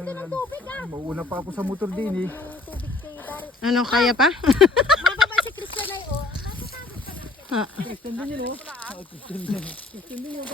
Laki ng tubig ah. Mauuna pa ako sa motor din eh. Tubig kay Dari. Ano, kaya pa? Mababa si Christian ay oh. Christian din yun oh. Christian din. Christian din yun.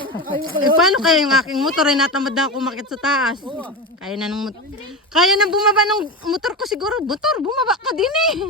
Eh, paano kaya yung aking motor ay natamad na ako umakyat sa taas? Kaya na ng motor. Kaya na bumaba ng motor ko siguro. Motor, bumaba ka din eh.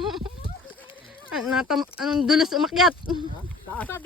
Anong dulas umakyat? Ba't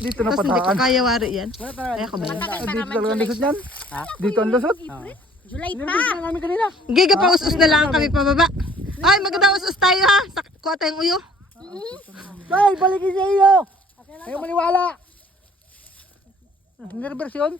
dito na Tapos hindi ko pataan? kaya wari yan. Kaya ko ba yan? Dito talaga ang lusot yan? Dito ang lusot? July pa. namin kanina. Giga pa us na lang kami pababa. Ay, maganda us tayo ha. Kuha tayong uyo. Tay, balikin sa iyo! Ayaw maniwala! Nire-verse yun?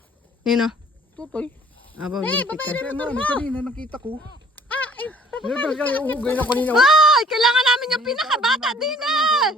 Nino? Tutoy. Kanina nakita ko. Ah, ay, Nire-verse ka, uhugay na kanina. Ay, kailangan namin yung pinakabata din eh.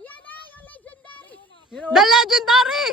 yan na yung legendary. The Legendary!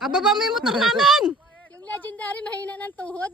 Ababa mo yung motor namin! Yung legendary mahina ng tuhod.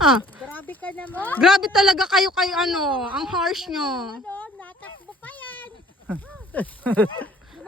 Ah, Grabe ka naman. grabe talaga kayo ano, ang harsh nyo. Ano, natakbo pa yan.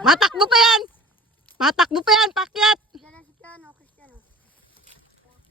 Matakbo pa yan! Matakbo pa yan, pakyat! Diyan na si Cristiano, Cristiano.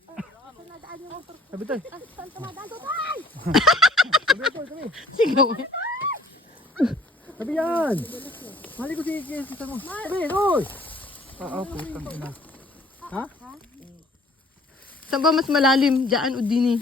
Saan nadaan yung motor? Sabi tayo. Saan tumadaan to tayo? Sigaw. Sabi yan! Mali ko si Sisa mo. Sabi yan, oy! Putang ina. Ha? Saan ba mas malalim? Diyan o dini?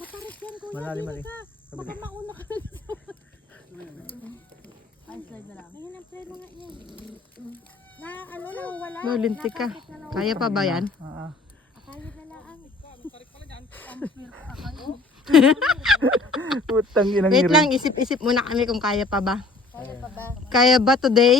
Malalim mali. Baka mauna ka na sa ayun ang preno nga yan. Na ano na wala. No, lintik ka. Kaya pa ba yan? Akala na lang. Putang ina. Wait lang, isip-isip muna kami kung kaya pa ba. Kaya pa ba? Kaya ba today?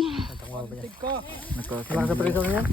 Malakas sa preso niyan?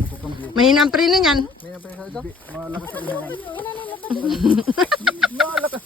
Mahina ang preno niyan. May na preso ito? Malakas sa ina.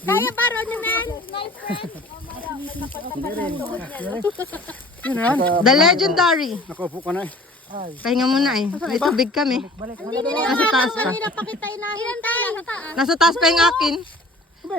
Kaya ba ron naman? My friend. The Legendary. Nakaupo ka na eh. Pahinga muna eh. May tubig kami. Nasa taas pa. Kanina pakita na. Ilan tayo? Sa taas. Nasa taas pa yung akin.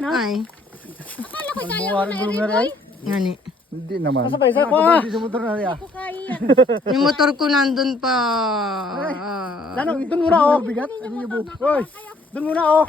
Ay, Akala ko kaya mo na rin. ngani. Hindi naman. Nasa preso ko ha? Hindi sa motor na niya. Ako kaya yan. Yung motor ko nandun pa. Doon muna oh. Bigat? Ano yung bug? Hoy! Doon muna oh.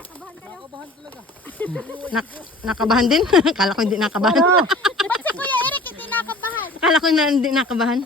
Nakabahan din? Kala ko hindi nakabahan. Ba't si Kuya Eric hindi nakabahan? Kala ko na hindi nakabahan.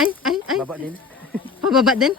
Ay. Baba din. Pababa din?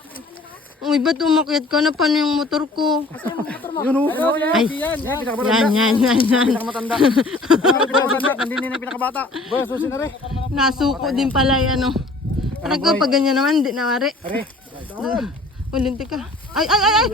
Uy, ba't umakyat ka na? Paano yung motor ko? Yun oh. Ay, yan. Pinakamatanda. Pinakamatanda. Nandini na yung pinakabata. Boy, susi na rin. Nasuko din pala yung ano. Parang ko, pag ganyan naman, hindi nawari. Are. Ulinti ka. Ay. Ay,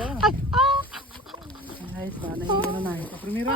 sana yung ano na. Primera.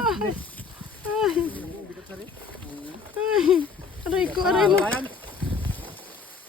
Aray mo.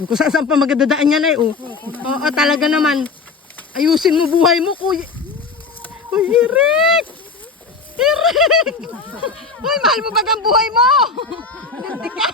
Kung saan pa magdadaan yan ay, oh. Oo, talaga naman. Ayusin mo buhay mo, kuya. Uy, Eric! Uy, mahal mo bagang buhay mo! Hindi ka.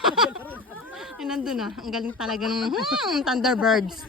Ay, nandun na. Ang galing talaga ng Thunderbirds.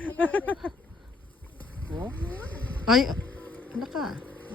Ay, ano ka?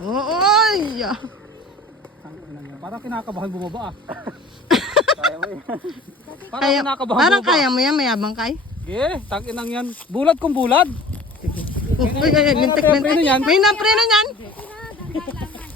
Oo, ay! Parang kinakabahan bumaba ah. Kaya, parang kaya mo yan, mayabang kay. Tag-inang yan. Bulat kung bulat. Uy, bintik. May napreno niyan.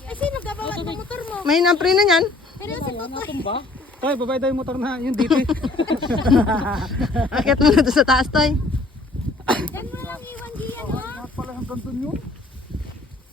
Ay, sino gabawan ng motor mo? May napreno niyan. Pero si Totoy. Tay, babay tayo yung motor na. Yung dito. Akit mo na doon sa taas, Toy. Diyan mo lang iwan diyan, ha? Pala hanggang dun yun.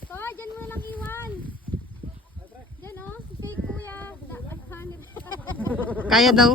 Toy, diyan mo lang iwan. Diyan, oh. Si Kuya. Kaya daw.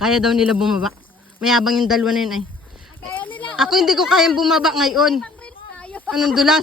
Kaya daw nila bumaba. Mayabang yung dalawa na yun ay. Kaya nila. Ako hindi ko kayang bumaba ngayon. Pang-reels tayo. Anong dulas?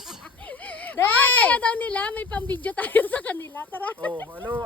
Kaya daw nila, may pang-video tayo sa kanila. Tara. Oh, ano?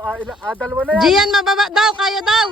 Dalawa na yan. Gian, mababa daw. Kaya daw.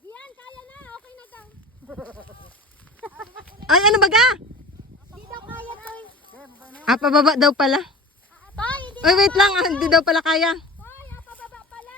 Yan, kaya na. Okay na daw. Ay, ano baga? Hindi daw kaya, Toy. Pababa daw pala. Toy, hindi. Uy, wait lang. Hindi daw pala kaya. Toy, pababa pala.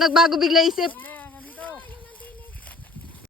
Nagbago bigla isip.